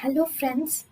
Hello friends,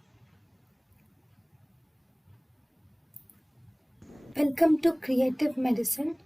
welcome to Creative Medicine.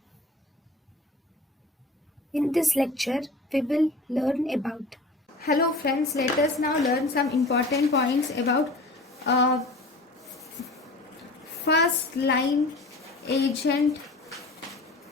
In this lecture, we will learn about. Hello friends, let us now learn some important points about uh, first line agent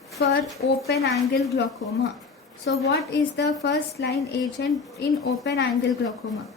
for open angle glaucoma. So what is the first line agent in open angle glaucoma?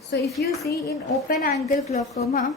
So if you see in open angle glaucoma,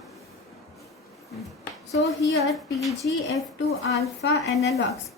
so here PGF2 alpha analogs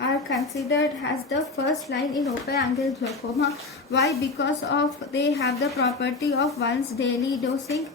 are considered as the first line in open angle glaucoma. Why? Because of they have the property of once daily dosing,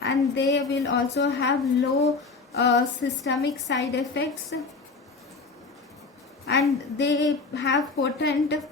and they will also have low systemic side effects, and they have potent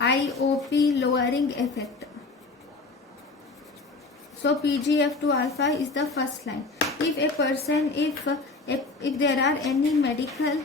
IOP lowering effect. So PGF2 alpha is the first line. If a person, if there are any medical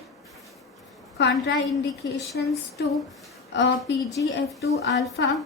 contraindications to PGF2 alpha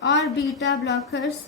or beta blockers,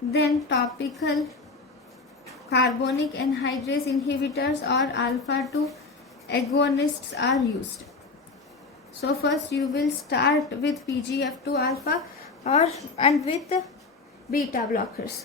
then topical carbonic anhydrase inhibitors or alpha 2 agonists are used. So first you will start with PGF2 alpha and with beta blockers.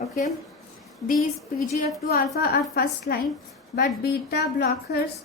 Okay, these PGF2 alpha are first line, but beta blockers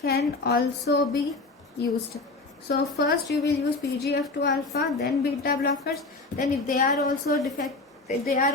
can also be used. So first you will use PGF2 alpha, then beta blockers. Then if they are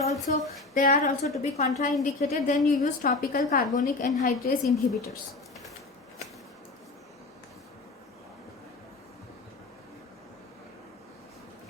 also they are also to be contraindicated, then you use topical carbonic anhydrase inhibitors.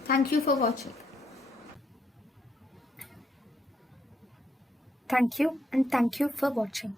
Thank you for watching. Thank you and thank you for watching.